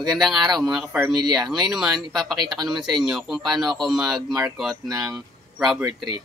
Magandang araw mga ka-farmilya. Ngayon naman, ipapakita ko naman sa inyo kung paano ako mag-markot ng rubber tree.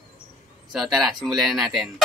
So tara, simulan na natin.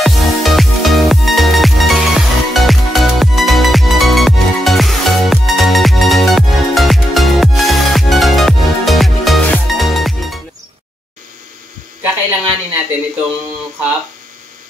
Kakailanganin natin itong cup.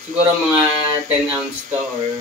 Siguro mga 10 ounce to or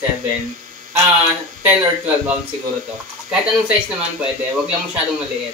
7. 10 or 12 ounce siguro to. Kahit anong size naman pwede, wag lang masyadong maliit.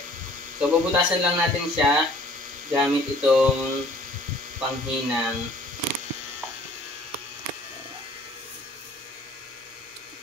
So bubutasan lang natin siya gamit itong panghinang.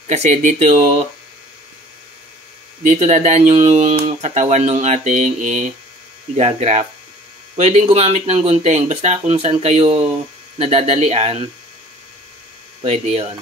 Kasi dito dadaan yung katawan ng ating igagrap. Pwedeng gumamit ng gunting, basta kung saan kayo nadadalian, pwede yon.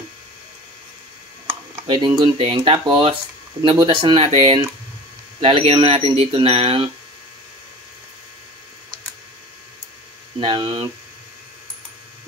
Pwedeng gunting. Tapos, pag nabutas na natin, lalagyan naman natin dito ng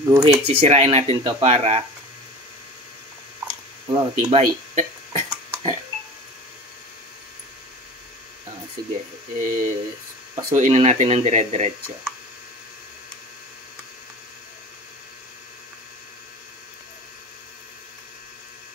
guhit. Sisirain natin to para wow, tibay. Sige. Pasuin na natin ng dire-diretso.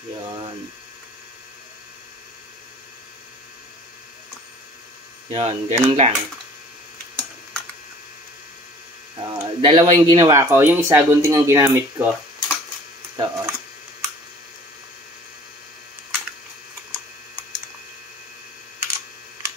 Yan. Yan, ganun lang. Dalawa yung ginawa ko. Yung isa, gunting ang ginamit ko. Ito,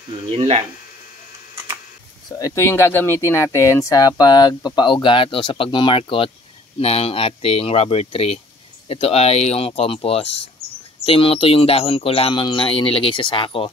yun lang. So, ito yung gagamitin natin sa pagpapaugat o sa pagmamarkot ng ating rubber tree. Ito ay yung compost. Ito yung mga tuyong dahon ko lamang na inilagay sa sako.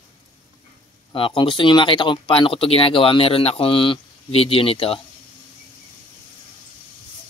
Kung gusto niyo makita kung paano ko ito ginagawa, meron akong video nito.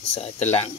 So, ito lang.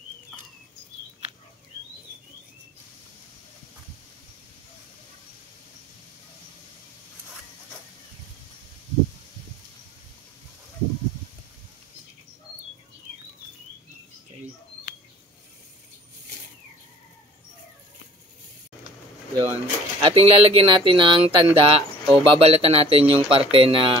Yun. Ating lalagyan natin ng tanda o babalatan natin yung parte na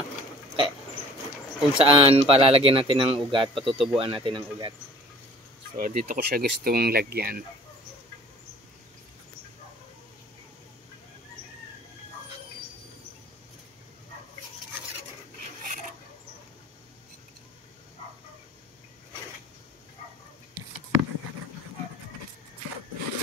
kung saan palalagyan natin ng ugat, patutubuan natin ng ugat. So dito ko siya gustong lagyan.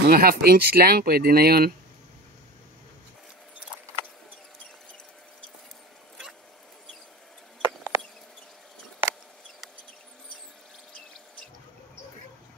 Mga half inch lang, pwede na yun.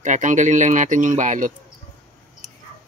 Tatanggalin lang natin yung balot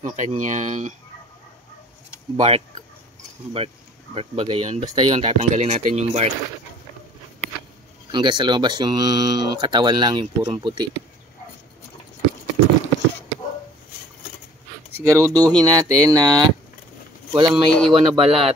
ng kanyang bark baga yun. Basta yun, tatanggalin natin yung bark hanggang sa lumabas yung katawan lang, yung purong puti. Siguraduhin natin na walang may iwan na balat,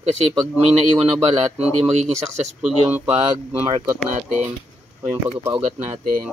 kasi pag may naiwan na balat, hindi magiging successful yung pag-markot natin o yung pagpapaugat natin.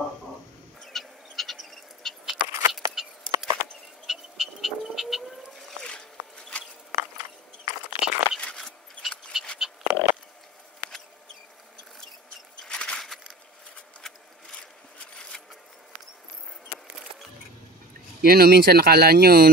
Yan o, minsan nakala nyo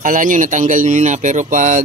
natanggal nyo na, pero pag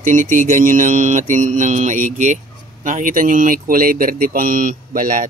tinitigan nyo ng maigi, nakikita nyo may kulay berde pang balat.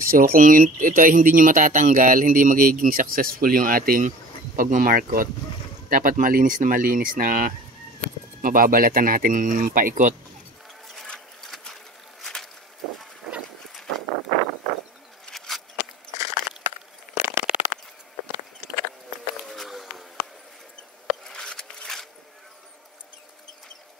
So kung ito ay hindi nyo matatanggal, hindi magiging successful yung ating pagmamarkot. Dapat malinis na mababalatan natin paikot.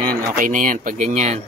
Yan, okay na yan pag ganyan.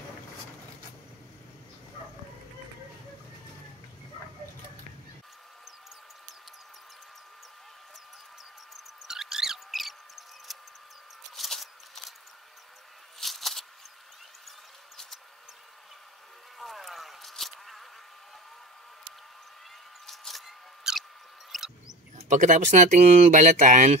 Pagkatapos nating balatan,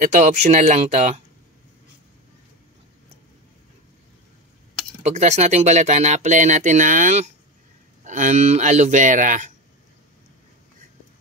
ito optional lang to. Pagkatapos nating balatan, na-apply natin ng aloe vera.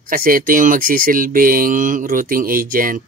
Kasi ito yung magsisilbing rooting agent.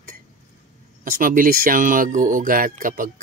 Mas mabilis siyang mag-uugat kapag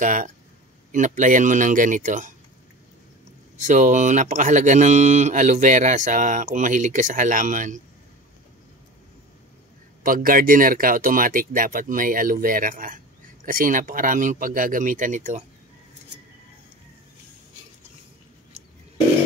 in-applyan mo ng ganito. So, napakahalaga ng aloe vera kung mahilig ka sa halaman. Pag gardener ka, automatic dapat may aloe vera ka. Kasi napakaraming paggagamitan nito.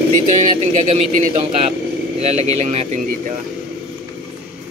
Dito na natin gagamitin itong cup. Ilalagay lang natin dito.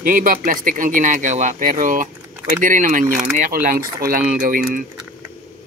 Yung iba plastic ang ginagawa, pero pwede rin naman yun. Ako lang, gusto ko lang gawin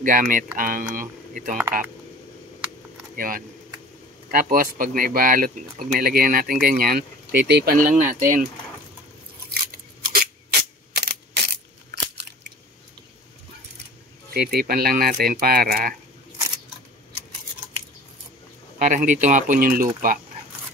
gamit ang itong cup. Yun. Tapos, pag nailagay na natin ganyan, titipan lang natin. Titipan lang natin para hindi tumapon yung lupa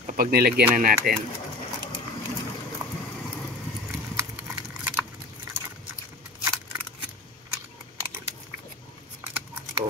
kapag nilagyan na natin.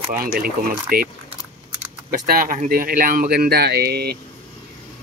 Ang galing ko mag-tape. Basta hindi kailangan maganda,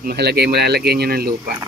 mahalaga yung malalagyan nyo ng lupa.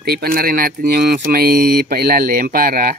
Tapean na rin natin yung sa may pailalim para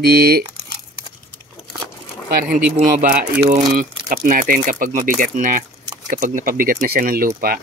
hindi bumaba yung cup natin kapag napabigat na siya ng lupa.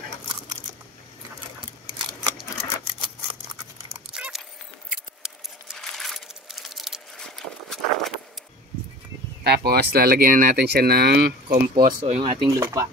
Tapos lalagyan na natin siya ng compost o yung ating lupa.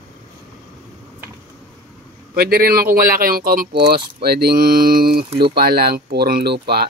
Pwede rin naman kung wala kayong compost, pwedeng lupa lang, purong lupa.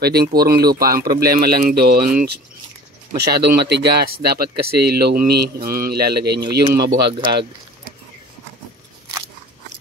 Pwedeng purong lupa. Ang problema lang doon, masyadong matigas. Dapat kasi loamy yung ilalagay nyo, yung mabuhaghag.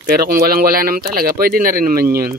Pero kung walang-wala naman talaga, pwede na rin naman yun.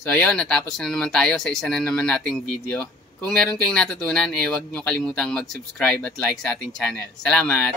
So ayun, natapos na naman tayo sa isa na naman nating video. Kung meron kayong natutunan, huwag nyo kalimutang mag-subscribe at like sa ating channel. Salamat!